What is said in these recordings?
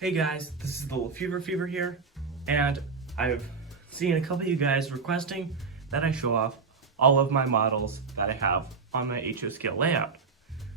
Hey guys, this is the little Fever here, and I've seen a couple of you guys requesting that I show off all of my models that I have on my HO scale layout.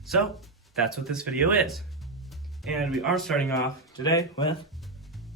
So that's what this video is. And we are starting off today with,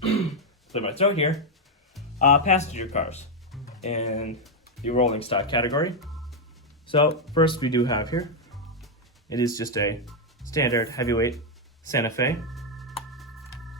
clear my throat here, passenger cars in the rolling stock category. So first we do have here, it is just a standard heavyweight Santa Fe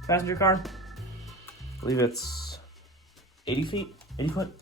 passenger car. I believe it's 80 foot.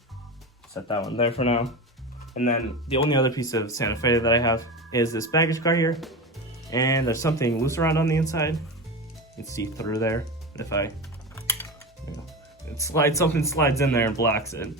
Set that one there for now. And then the only other piece of Santa Fe that I have is this baggage car here. And there's something loose around on the inside. You can see through there. And if I, something slides in there and blocks it.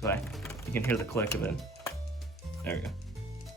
So you can hear the click of it. There we go.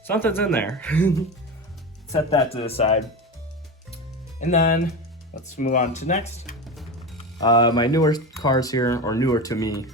Something's in there. Set that to the side. And then let's move on to next. My newer cars here, or newer to me,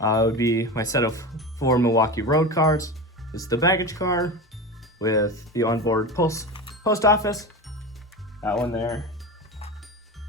would be my set of 4 Milwaukee Road cars. This is the baggage car with the onboard post office. That one there.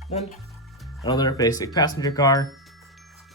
Then another basic passenger car,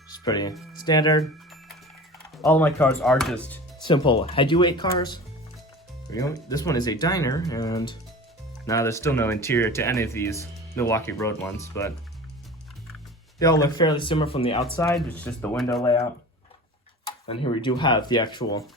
just pretty standard. All of my cars are just simple heavyweight cars. This one is a diner, and now there's still no interior to any of these Milwaukee Road ones, but they all look fairly similar from the outside. It's just the window layout. And here we do have the actual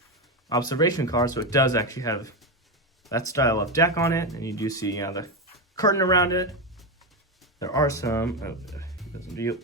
observation car, so it does actually have that style of deck on it, and you do see the curtain around it. There are some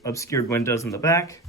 obscured windows in the back.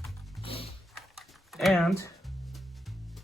And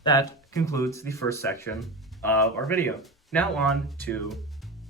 that concludes the first section of our video. Now on to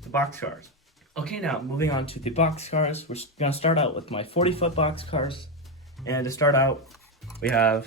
the boxcars. Okay, now moving on to the boxcars. We're gonna start out with my 40-foot boxcars. And to start out, we have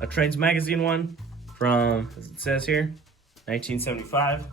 a Trains Magazine one from, as it says here, 1975.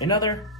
Another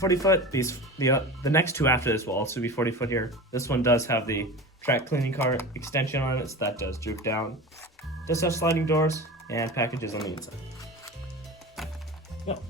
40-foot. The next two after this will also be 40-foot here. This one does have the track cleaning car extension on it, so that does droop down. Does have sliding doors and packages on the inside. Yep.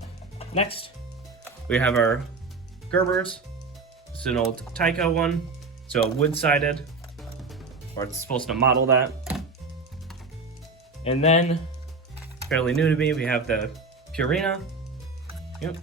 Next, we have our Gerbers. It's an old Tyco one, so wood-sided, or it's supposed to model that. And then, fairly new to me, we have the Purina. Yep.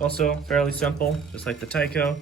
Also fairly simple, just like the Tyco.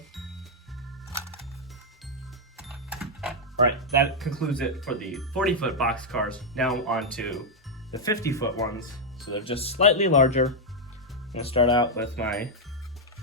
Alright, that concludes it for the 40-foot boxcars. Now on to the 50-foot ones. So they're just slightly larger. I'm going to start out with my,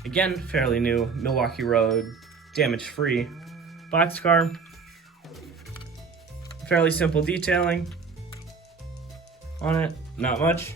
again, fairly new Milwaukee Road damage-free boxcar. Fairly simple detailing on it, not much.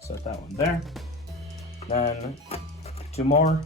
Set that one there. Then 2 more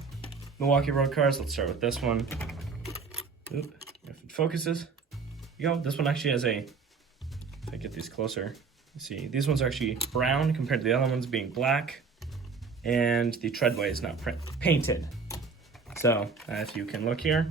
Milwaukee Road cars. Let's start with this one. Oop, if it focuses. Here you go. This one actually has a, if I get these closer, you see, these ones are actually brown compared to the other ones being black. And the treadway is not painted. So if you can look here,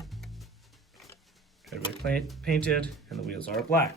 treadway painted, and the wheels are black.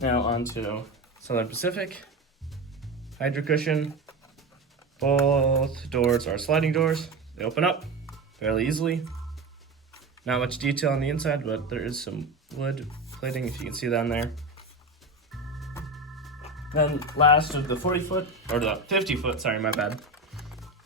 Now on to Southern Pacific. Hydro cushion. Both doors are sliding doors. They open up fairly easily. Not much detail on the inside, but there is some wood plating, if you can see that on there. Then last of the 40-foot, or the 50-foot, sorry, my bad,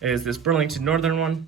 is this Burlington Northern one.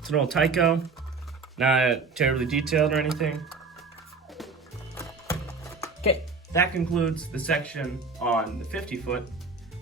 It's an old Tyco, not terribly detailed or anything. Okay, that concludes the section on the 50-foot.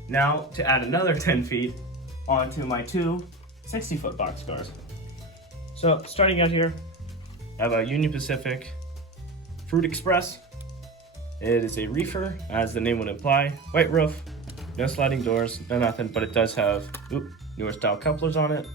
Now to add another 10 feet onto my 2 60-foot boxcars. So starting out here, I have a Union Pacific Fruit Express. It is a reefer, as the name would imply. White roof, no sliding doors, no nothing, but it does have newer style couplers on it.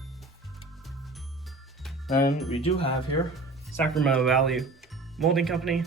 Then we do have here Sacramento Valley Molding Company,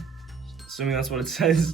assuming that's what it says.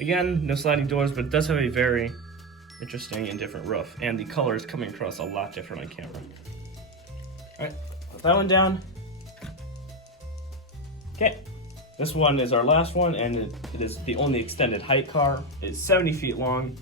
Again, no sliding doors, but it does have a very interesting and different roof, and the color is coming across a lot different on camera. Alright, put that one down. Okay. This one is our last one, and it is the only extended height car. It's 70 feet long,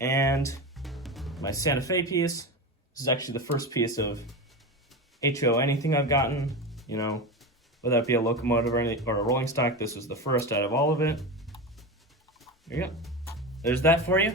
and my Santa Fe piece This is actually the first piece of HO anything I've gotten, you know, whether that be a locomotive or a rolling stock. This was the first out of all of it. There you go. There's that for you.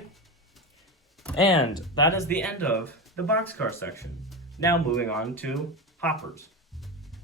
And that is the end of the boxcar section. Now moving on to hoppers.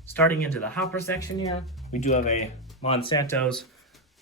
Starting into the hopper section here, we do have a Monsanto's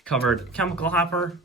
covered chemical hopper,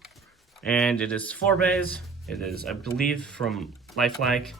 and it is 4 bays. It is, I believe, from Lifelike,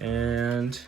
and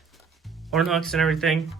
horn hooks and everything.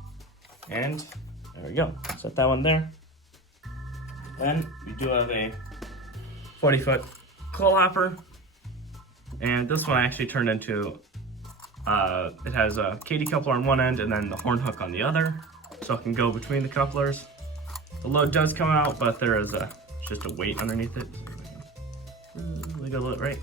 And there we go. Set that one there. Then we do have a 40-foot coal hopper, and this one actually turned into, it has a Katy coupler on one end and then the horn hook on the other, so it can go between the couplers. The load does come out, but there is just a weight underneath it. We got it right.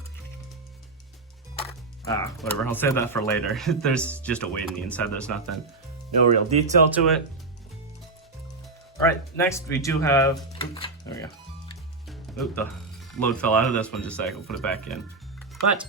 Whatever, I'll save that for later. There's just a weight in the inside, there's nothing, no real detail to it. Alright, next we do have, there we go. Oop, the load fell out of this one just a sec, I'll put it back in. But,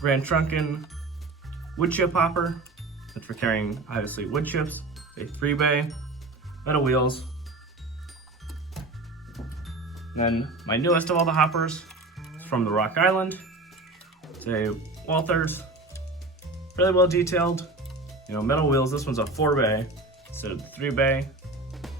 Grand Trunken wood chip hopper, that's for carrying, obviously, wood chips. A 3-bay, metal wheels. And then my newest of all the hoppers is from the Rock Island. It's a Walthers, really well detailed. You know, metal wheels. This one's a 4-bay instead of the 3-bay.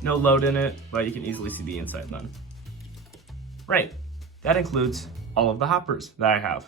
No load in it, but you can easily see the inside then. Right, that includes all of the hoppers that I have.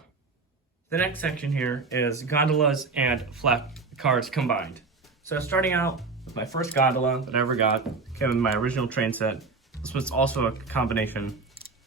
The next section here is gondolas and flat cars combined. So starting out with my first gondola that I ever got, came in my original train set. This was also a combination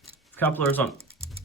of couplers on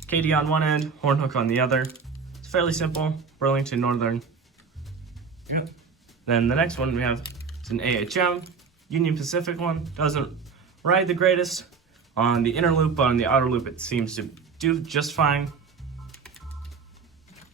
Katy on one end, horn hook on the other. It's fairly simple, Burlington Northern. Yep. Then the next one we have is an AHM, Union Pacific one. Doesn't ride the greatest on the inner loop, but on the outer loop it seems to do just fine.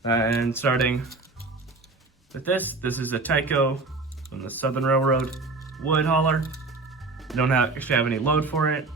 And starting with this is a Tyco from the Southern Railroad wood hauler. I don't actually have any load for it,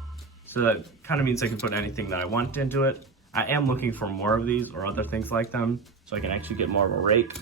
so that kind of means I can put anything that I want into it. I am looking for more of these or other things like them, so I can actually get more of a rake.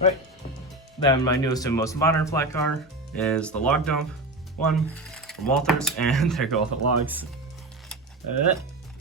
Right. Then my newest and most modern flat car is the log dump one from Walthers, and there go all the logs.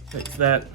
Fix that.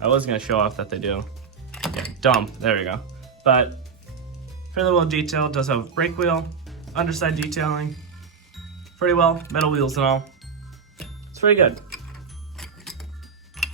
I was gonna show off that they do. Yeah, dump, there we go. But fairly well detailed, does have brake wheel, underside detailing, pretty well, metal wheels and all. It's pretty good.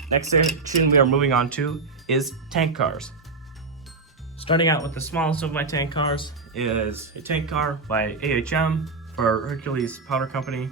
Next section we are moving on to is tank cars. Starting out with the smallest of my tank cars is a tank car by AHM for Hercules Powder Company.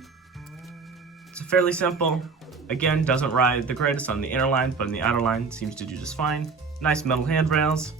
It's fairly simple. Again, doesn't ride the greatest on the inner line, but in the outer line seems to do just fine. Nice metal handrails,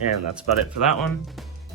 and that's about it for that one.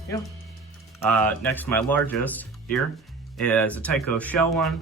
Yeah. Next, my largest here is a Tyco Shell one.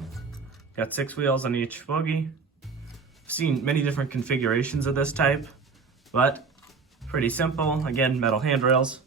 Got 6 wheels on each bogie. I've seen many different configurations of this type, but pretty simple. Again, metal handrails.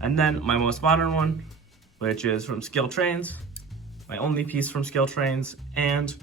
And then my most modern one, which is from Skill Trains. My only piece from Skill Trains, and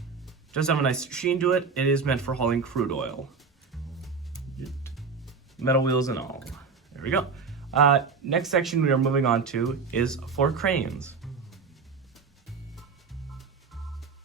does have a nice sheen to it. It is meant for hauling crude oil. Metal wheels and all. There we go. Next section we are moving on to is for cranes.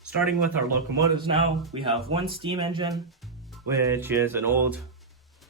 Starting with our locomotives now, we have one steam engine, which is an old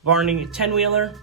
Varney 10-wheeler.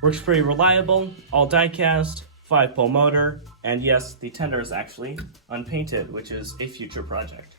Works pretty reliable, all die-cast, 5-pole motor, and yes, the tender is actually unpainted, which is a future project.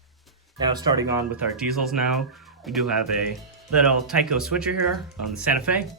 Now starting on with our diesels now, we do have a little Tyco switcher here on the Santa Fe.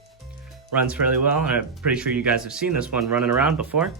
Runs fairly well, and I'm pretty sure you guys have seen this one running around before.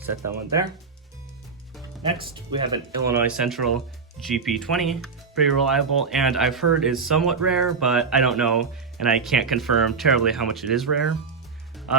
Set that one there. Next, we have an Illinois Central GP20, pretty reliable, and I've heard is somewhat rare, but I don't know, and I can't confirm terribly how much it is rare.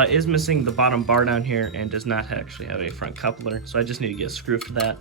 Is missing the bottom bar down here and does not actually have a front coupler, so I just need to get a screw for that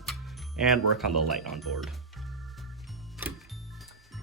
and work on the light on board.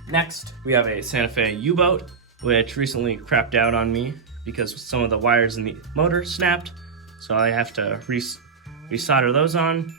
Next, we have a Santa Fe U-boat, which recently crapped out on me because some of the wires in the motor snapped, so I have to resolder those on.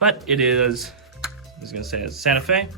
But it is, I was gonna say, it's Santa Fe.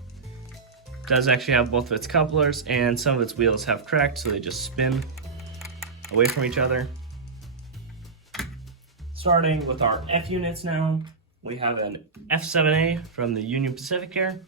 does actually have both of its couplers, and some of its wheels have cracked, so they just spin away from each other. Starting with our F units now, we have an F7A from the Union Pacific here.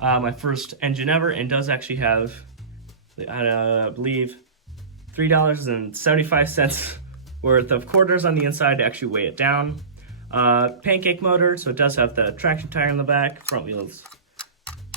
My first engine ever, and does actually have, I believe, $3.75 worth of quarters on the inside to actually weigh it down. Pancake motor, so it does have the traction tire in the back. Front wheels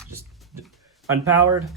just unpowered.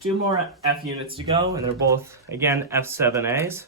2 more F units to go, and they're both, again, F7As.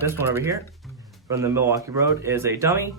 This one over here from the Milwaukee Road is a dummy.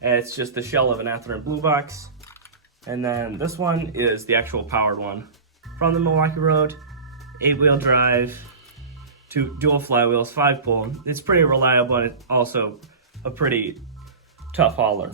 It's just the shell of an Athearn Blue Box. And then this one is the actual powered one from the Milwaukee Road. 8-wheel drive, 2 dual flywheels, 5-pole. It's pretty reliable, and it's also a pretty tough hauler.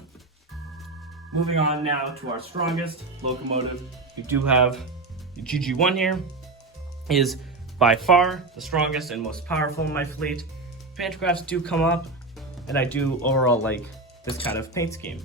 Moving on now to our strongest locomotive. We do have the GG1 here. It is by far the strongest and most powerful in my fleet. Pantographs do come up, and I do overall like this kind of paint scheme.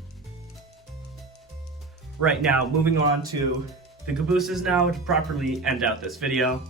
Right now, moving on to the cabooses now to properly end out this video.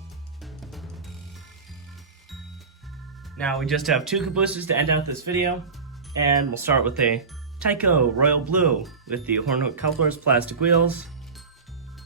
Now we just have 2 cabooses to end out this video, and we'll start with a Tyco Royal Blue with the hornhook couplers, plastic wheels.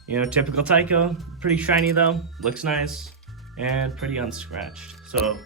You know, typical Tyco, pretty shiny though, looks nice, and pretty unscratched. So,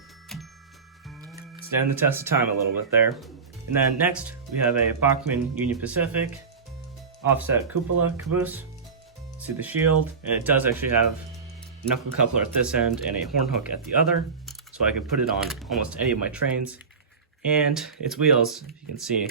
stand the test of time a little bit there. And then next, we have a Bachmann Union Pacific offset cupola caboose. See the shield, and it does actually have a knuckle coupler at this end and a horn hook at the other, so I can put it on almost any of my trains. And its wheels, if you can see,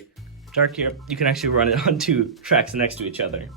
dark here, you can actually run it on 2 tracks next to each other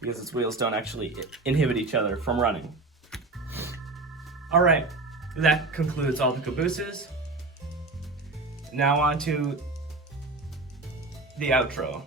because its wheels don't actually inhibit each other from running. All right, that concludes all the cabooses. Now on to the outro.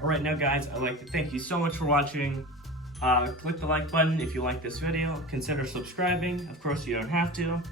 All right, now guys, I'd like to thank you so much for watching. Click the like button if you like this video. Consider subscribing. Of course, you don't have to.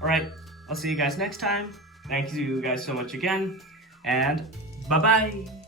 All right, I'll see you guys next time. Thank you guys so much again, and bye-bye.